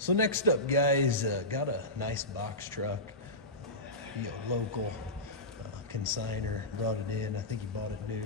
So next up, guys, got a nice box truck, local consignor brought it in. I think he bought it new.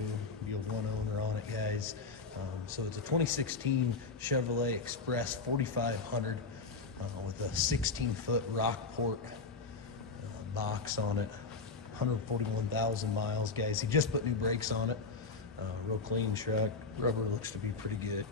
You have one owner on it, guys. So it's a 2016 Chevrolet Express 4500 with a 16-foot Rockport box on it. 141,000 miles, guys. He just put new brakes on it. Real clean truck. Rubber looks to be pretty good.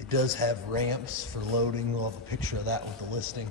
It does have ramps for loading. We'll have a picture of that with the listing.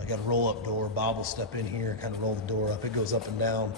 I got a roll-up door. Bob will step in here, kind of roll the door up. It goes up and down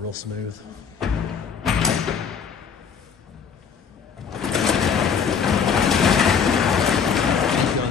real smooth. On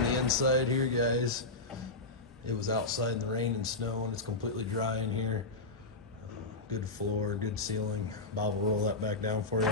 the inside here, guys, it was outside in the rain and snow, and it's completely dry in here. Good floor, good ceiling. Bob will roll that back down for you.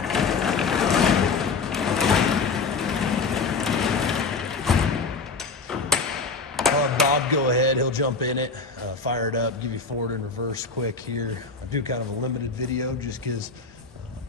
Bob, go ahead. He'll jump in it, fire it up, give you forward and reverse quick here. I do kind of a limited video just because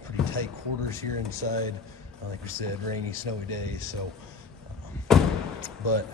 pretty tight quarters here inside. Like we said, rainy, snowy days. So, but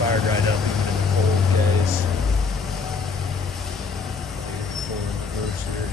fired right up even in the cold, guys. Forward and reverse here.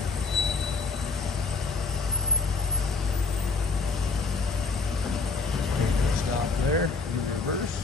Stop there, move reverse.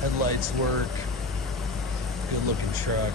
Headlights work, good looking truck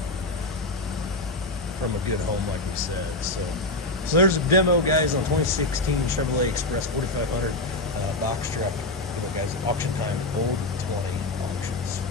from a good home, like we said. So there's a demo, guys, on 2016 Chevrolet Express 4500 box truck. Guys, auction time, old 20 auctions.